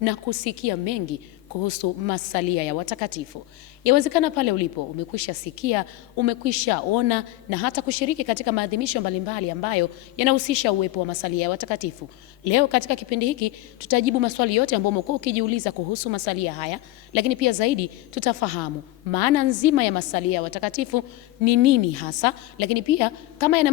na kusikia mengi kuhusu masalia ya watakatifu. Yawezekana pale ulipo umekwisha sikia, umekwisha ona na hata kushiriki katika maadhimisho mbalimbali ambayo yanahusisha uwepo wa masalia ya watakatifu. Leo katika kipindi hiki tutajibu maswali yote ambayo umekuwa ukijiuliza kuhusu masalia haya, lakini pia zaidi tutafahamu maana nzima ya masalia ya watakatifu ni nini hasa, lakini pia kama yana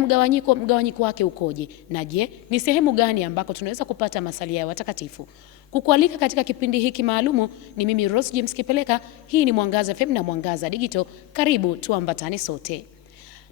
mgawanyiko wake ukoje, na je, ni sehemu gani ambako tunaweza kupata masalia ya watakatifu. Kukualika katika kipindi hiki maalumu ni mimi Rose James Kipeleka. Hii ni Mwangaza FM na Mwangaza Digital. Karibu tuambatane sote.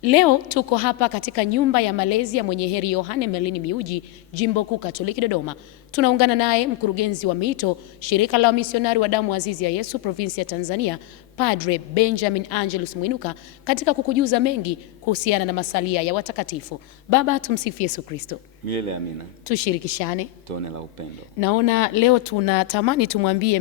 Leo tuko hapa katika nyumba ya malezi ya Mwenye Heri Yohane Merlin Miyuji, Jimbo Kuu Katoliki Dodoma. Tunaungana naye mkurugenzi wa miito, shirika la wamisionari wa damu azizi ya Yesu provinsi ya Tanzania, Padre Benjamin Angelus Mwinuka, katika kukujuza mengi kuhusiana na masalia ya watakatifu. Baba, tumsifu Yesu Kristo. Milele amina. Tushirikishane Tone la upendo. Naona leo tunatamani tumwambie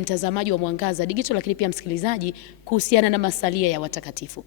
mtazamaji wa Mwangaza Digital, lakini pia msikilizaji, kuhusiana na masalia ya watakatifu.